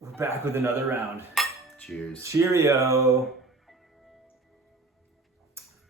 We're back with another round. Cheers. Cheerio.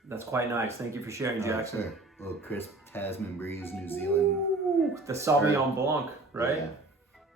That's quite nice. Thank you for sharing, Jackson. Sure. A little crisp Tasman breeze, New Zealand. Ooh, the Sauvignon Blanc, right? Yeah.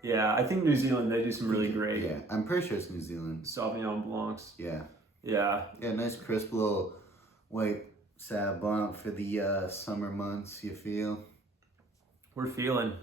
Yeah, I think New Zealand, they do some really great Yeah, I'm pretty sure it's New Zealand. Sauvignon Blancs. Yeah. Yeah. Yeah, nice crisp little white Sauv Blanc for the summer months, you feel? We're feeling.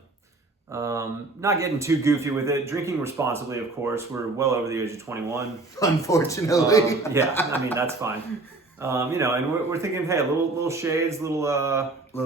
Not getting too goofy with it. Drinking responsibly, of course. We're well over the age of 21. Unfortunately. Yeah, I mean, that's fine. And we're thinking, hey, little shades, little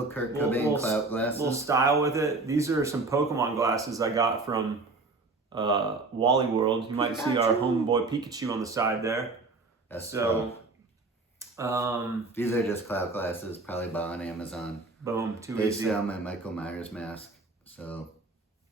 Kurt Cobain clout glasses. Little style with it. These are some Pokemon glasses I got from Wally World. You might see our homeboy Pikachu on the side there. That's so. These are just clout glasses, probably bought on Amazon. Boom, too they easy. They sell my Michael Myers mask. So,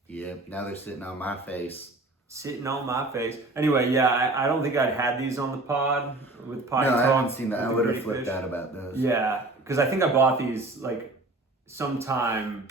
yep. Now they're sitting on my face. Sitting on my face. Anyway, yeah, I don't think I'd had these on the pod with Potty No, Talk. I haven't seen that. I would have flipped out about those. Yeah, because I think I bought these like sometime,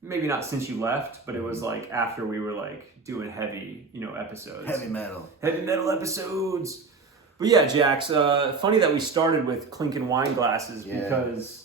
maybe not since you left, but it was like after we were like doing heavy, episodes. Heavy metal episodes. But yeah, Jax, funny that we started with clinking wine glasses because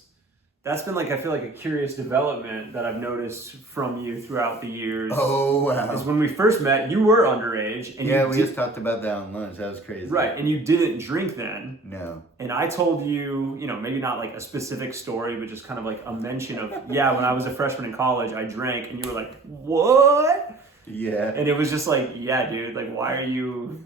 that's been I feel like a curious development that I've noticed from you throughout the years. Oh, wow. Because when we first met, you were underage. And we just talked about that on lunch. That was crazy. Right, and you didn't drink then. No. And I told you, maybe not like a specific story, but just kind of like a mention of, yeah, when I was a freshman in college, I drank, and you were like, what? Yeah. And it was just like, yeah, dude, like, why are you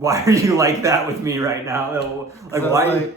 like that with me right now? Like, so why?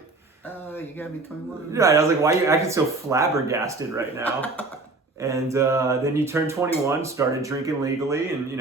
You gotta be 21. Right, I was like, why are you acting so flabbergasted right now? And then you turned 21, started drinking legally, and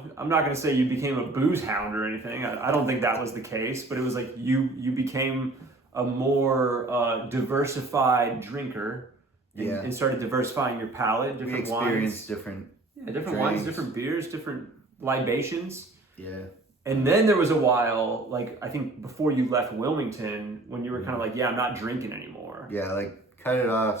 I'm not gonna say you became a booze hound or anything. I don't think that was the case, but it was like you became a more diversified drinker, and started diversifying your palate. Different we experienced wines, different wines, different beers, different libations. Yeah. And then there was a while, I think before you left Wilmington, when you were kind of like, yeah, I'm not drinking anymore. Yeah, cut it off,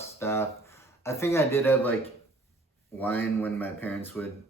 stop. I think I did have wine when my parents would,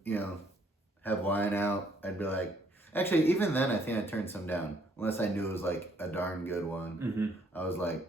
have wine out. I'd be like, actually, even then, I think I turned some down, unless I knew it was a darn good one. Mm-hmm. I was like,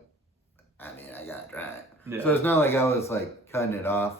I gotta try it. Yeah. So it's not like I was cutting it off.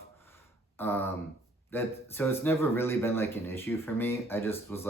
So it's never really been an issue for me. I just was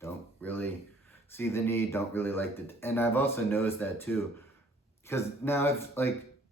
don't really see the need, don't really and I've also noticed that too, because now I've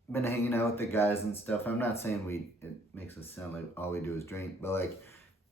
been hanging out with the guys and stuff. I'm not saying it makes us sound like all we do is drink, but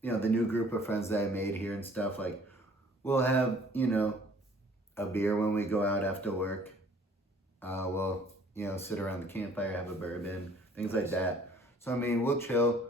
the new group of friends that I made here and stuff, we'll have, a beer when we go out after work. We'll, sit around the campfire, have a bourbon, things like that. So, we'll chill.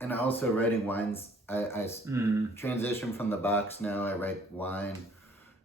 And also writing wines, I transitioned from the box now. I write wine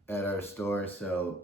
at our store, so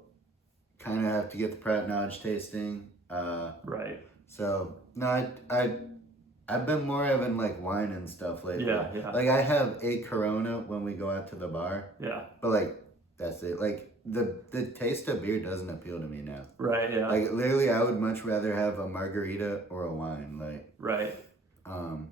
kind of have to get the prep knowledge tasting. Right. So, no, I've been more having wine and stuff lately. Yeah. I have a Corona when we go out to the bar. Yeah. But that's it. The taste of beer doesn't appeal to me now. Right, yeah. Literally, I would much rather have a margarita or a wine. Right.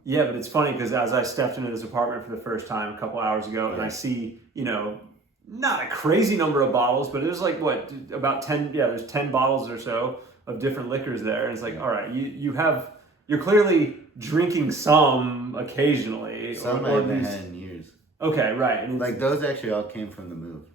Yeah, but it's funny because as I stepped into this apartment for the first time a couple hours ago, and I see, not a crazy number of bottles, but there's about 10, there's 10 bottles or so of different liquors there. And it's all right, you're clearly drinking some occasionally. Some I haven't had in years. Okay, right. And those actually all came from the move.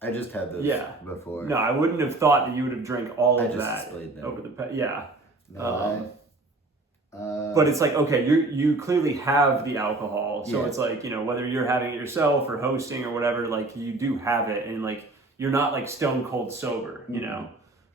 I just had those before. No, I wouldn't have thought that you would have drank all of that them. over the yeah. No, but it's okay, you clearly have the alcohol, so it's whether you're having it yourself or hosting or whatever, you do have it, and you're not stone cold sober,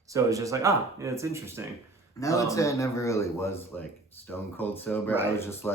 So it's just it's interesting. I would say I never really was stone cold sober. Right. I was just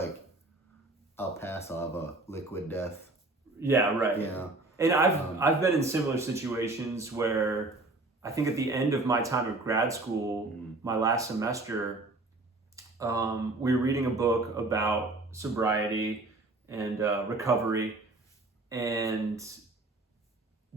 I'll pass. I'll have a liquid death. Yeah, right. And I've been in similar situations where I think at the end of my time at grad school, my last semester, we were reading a book about sobriety and recovery, and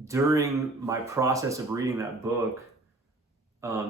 during my process of reading that book,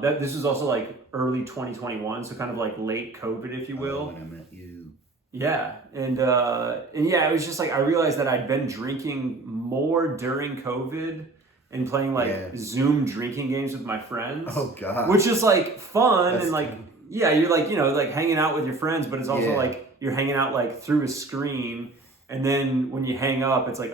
this was also early 2021, so kind of late COVID, if you will. When I met you. Yeah, and yeah, it was just like I realized that I'd been drinking more during COVID and playing Yeah. like Zoom drinking games with my friends, Oh God. which is like fun That's and like terrible. yeah, you're like like hanging out with your friends, but it's also Yeah. like you're hanging out like through a screen, and then when you hang up, it's like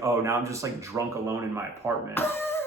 oh now I'm just like drunk alone in my apartment,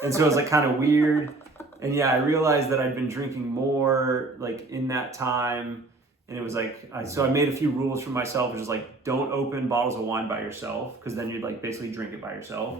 and so it's like kind of weird, and yeah, I realized that I'd been drinking more like in that time. And it was like, so I made a few rules for myself, which is like, don't open bottles of wine by yourself, because then you'd like basically drink it by yourself.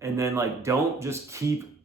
And then like, don't just keep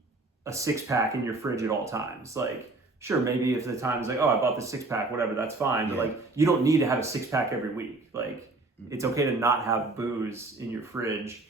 a 6-pack in your fridge at all times. Like, sure, maybe if the time is like, oh, I bought the 6-pack, whatever, that's fine. But like, you don't need to have a 6-pack every week. Like, it's okay to not have booze in your fridge.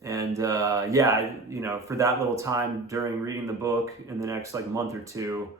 And yeah, for that little time during reading the book in the next like month or two,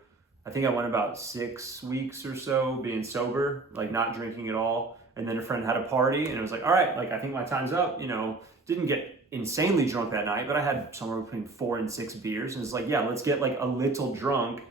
I think I went about 6 weeks or so being sober, like not drinking at all. And then a friend had a party and it was like, all right, like I think my time's up. Didn't get insanely drunk that night, but I had somewhere between 4 and 6 beers. And it's like, yeah, let's get like a little drunk,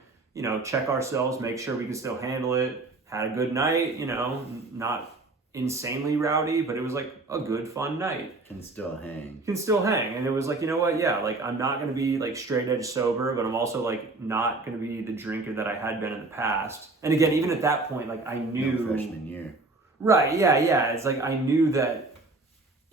check ourselves, make sure we can still handle it. Had a good night, not insanely rowdy, but it was like a good fun night. Can still hang. And it was like, you know what, yeah, like I'm not going to be like straight edge sober, but I'm also like not going to be the drinker that I had been in the past. And again, even at that point, like I knew No freshman year. Right, yeah, it's like I knew that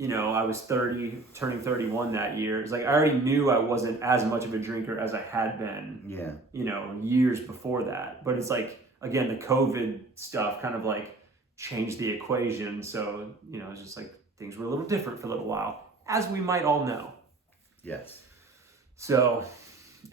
I was 30 turning 31 that year. It's like I already knew I wasn't as much of a drinker as I had been years before that. But it's like again, the COVID stuff kind of like changed the equation. So, it's just like things were a little different for a little while, as we might all know. Yes. So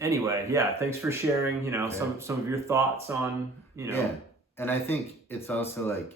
anyway, yeah, thanks for sharing, some of your thoughts on, Yeah. And I think it's also like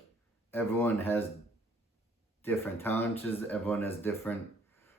everyone has different tolerances, everyone has different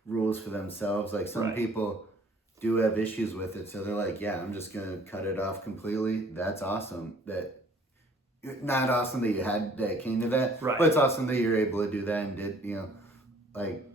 rules for themselves. Like some people do have issues with it, so they're like, yeah, I'm just gonna cut it off completely. That's awesome. Not awesome that it came to that, but it's awesome that you're able to do that and did, like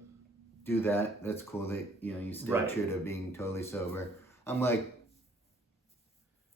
do that. That's cool that, you stay true to being totally sober. I'm like,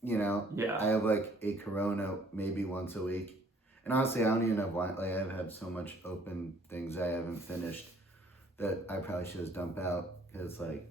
I have like a Corona maybe once a week. And honestly, I don't even have wine. Like I've had so much open things I haven't finished that I probably should just dump out. Cause like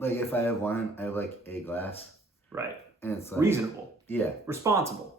if I have wine, I have like a glass. Right. And it's like reasonable. Yeah. Responsible.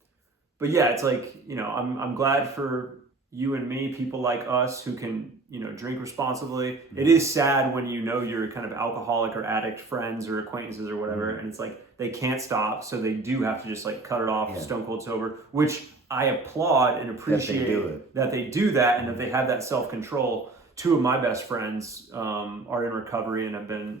But yeah, it's like, I'm glad for you and me, people like us who can, drink responsibly. Mm-hmm. It is sad when you're kind of alcoholic or addict friends or acquaintances or whatever, and it's like they can't stop, so they do have to just like cut it off stone cold sober, which I applaud and appreciate that they do that and that they have that self-control. 2 of my best friends are in recovery and have been,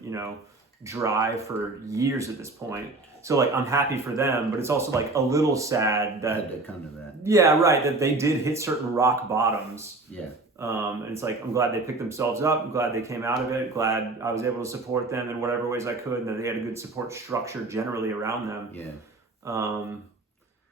dry for years at this point. So like I'm happy for them, but it's also like a little sad that had to come to that. Yeah, right. That they did hit certain rock bottoms. Yeah. And it's like I'm glad they picked themselves up. I'm glad they came out of it. Glad I was able to support them in whatever ways I could, and that they had a good support structure generally around them. Yeah.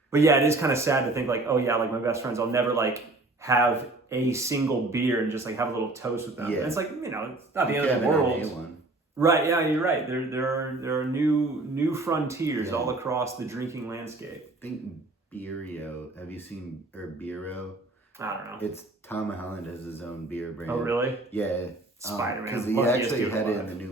But yeah, it is kind of sad to think like, oh yeah, like my best friends, I'll never like have a single beer and just like have a little toast with them. Yeah. And it's like it's not the end of the world. Right, yeah, you're right. There are new frontiers all across the drinking landscape. I think Beero. Have you seen Beero? I don't know. It's Tom Holland has his own beer brand. Oh really? Yeah. Spider-Man. Because he actually had it in the new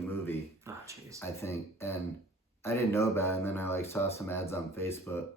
movie. Oh jeez. I think, and I didn't know about it, and then I like saw some ads on Facebook,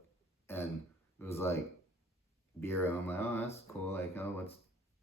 and it was like Beero. I'm like, oh, that's cool. Like, oh, what's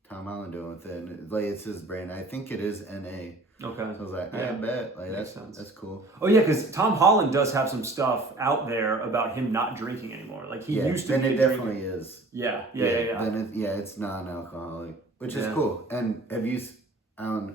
Tom Holland doing with it? And it's his brand. I think it is NA. Okay. So I was like, I bet. Like that's cool. Oh yeah, because Tom Holland does have some stuff out there about him not drinking anymore. Like he used to. And it definitely is. Yeah. Then it's non-alcoholic, which is cool. And have you?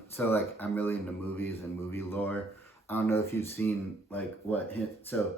So like I'm really into movies and movie lore. I don't know if you've seen like so.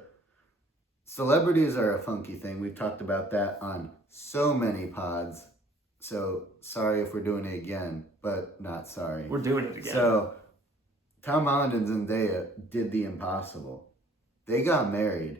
Celebrities are a funky thing. We've talked about that on so many pods. So sorry if we're doing it again, but not sorry. We're doing it again. So Tom Holland and Zendaya did the impossible. They got married,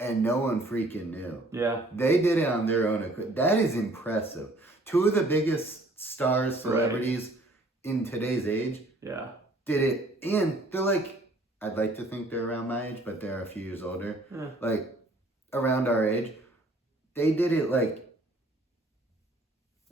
and no one freaking knew. Yeah. They did it on their own. That is impressive. 2 of the biggest stars, celebrities in today's age did it. And they're like, I'd like to think they're around my age, but they're a few years older. Yeah. Like, around our age. They did it like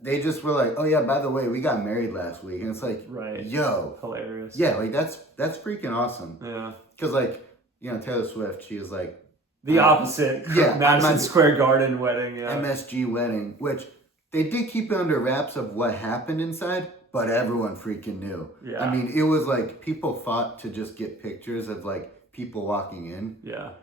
they just were like, oh yeah, by the way, we got married last week. And it's like, Right. yo. Hilarious. Yeah, like that's freaking awesome. Yeah. Because like, you know, Taylor Swift, she was like, The opposite. Yeah, Madison Square Garden wedding. Yeah. MSG wedding, which they did keep it under wraps of what happened inside, but everyone freaking knew. Yeah. I mean, it was like people fought to just get pictures of like people walking in. Yeah.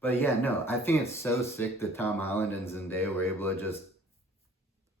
But yeah, no, I think it's so sick that Tom Holland and Zendaya were able to just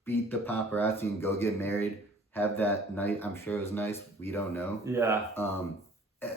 beat the paparazzi and go get married, have that night. I'm sure it was nice. We don't know. Yeah.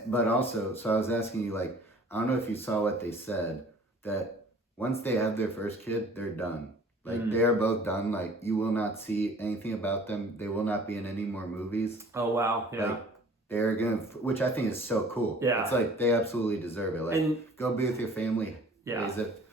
But also, so I was asking you, like, I don't know if you saw what they said, that once they have their first kid, they're done. Like, they are both done. Like, you will not see anything about them. They will not be in any more movies. Oh, wow. Yeah. Like, they're going to, which I think is so cool. Yeah. It's like, they absolutely deserve it. Like, And go be with your family. Yeah. Raise it.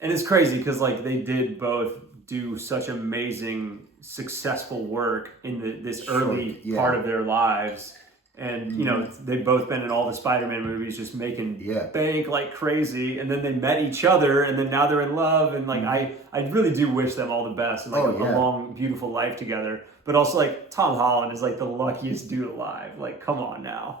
And it's crazy because like they did both do such amazing, successful work in this early part of their lives. And, you know, they've both been in all the Spider-Man movies just making bank like crazy. And then they met each other and then now they're in love. And like, I really do wish them all the best and like a long, beautiful life together. But also like Tom Holland is like the luckiest dude alive. Like, come on now.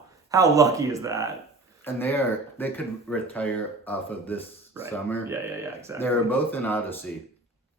How lucky is that? And they could retire off of this summer. Yeah, exactly. They were both in Odyssey.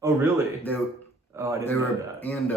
Oh, really? I didn't know that. And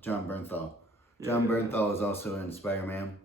John Bernthal. John Bernthal was also in Spider-Man.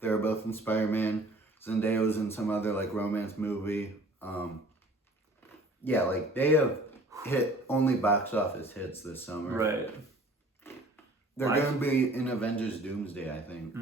They were both in Spider-Man. Zendaya was in some other like romance movie. Yeah, like they have hit only box office hits this summer. Right. They're going to be in Avengers Doomsday, I think.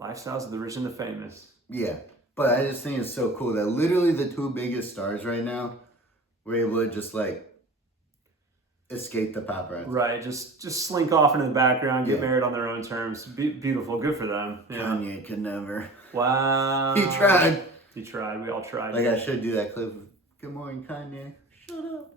Lifestyles of the rich and the famous. Yeah. But I just think it's so cool that literally the two biggest stars right now were able to just like escape the paparazzi. Right, just slink off into the background, get married on their own terms. Beautiful, good for them. Yeah. Kanye could never. Wow. He tried. He tried. We all tried. Like I should do that clip of, good morning, Kanye. Shut up.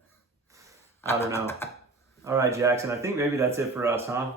I don't know. All right, Jackson. I think maybe that's it for us, huh?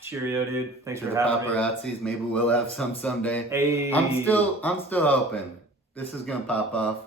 Cheerio, dude. Thanks for having me. Paparazzis, maybe we'll have some someday. Hey. I'm still hoping this is gonna pop off.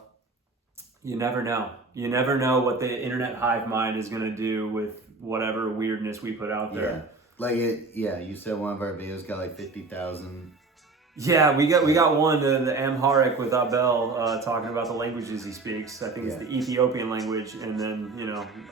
You never know. You never know what the internet hive mind is gonna do with whatever weirdness we put out there. Yeah, like you said one of our videos got like 50,000. Yeah, we got one, the Amharic with Abel talking about the languages he speaks. I think it's the Ethiopian language, and then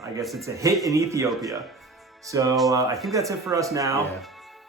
I guess it's a hit in Ethiopia. So I think that's it for us now. Yeah.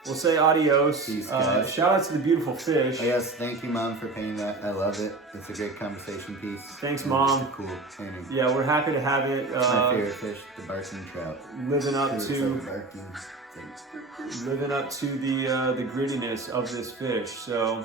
We'll say adios. Peace, guys. Shout out to the beautiful fish. Oh, yes, thank you, Mom, for painting that. I love it. It's a great conversation piece. Thanks, Mom. Cool painting. Yeah, we're happy to have it. It's my favorite fish, the barking trout. Living up It's to like barking. the grittiness of this fish. So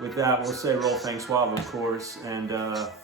with that, we'll say roll thanks Swab, of course, and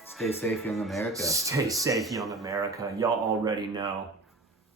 stay safe, young America. Stay safe, young America. Y'all already know.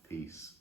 Peace.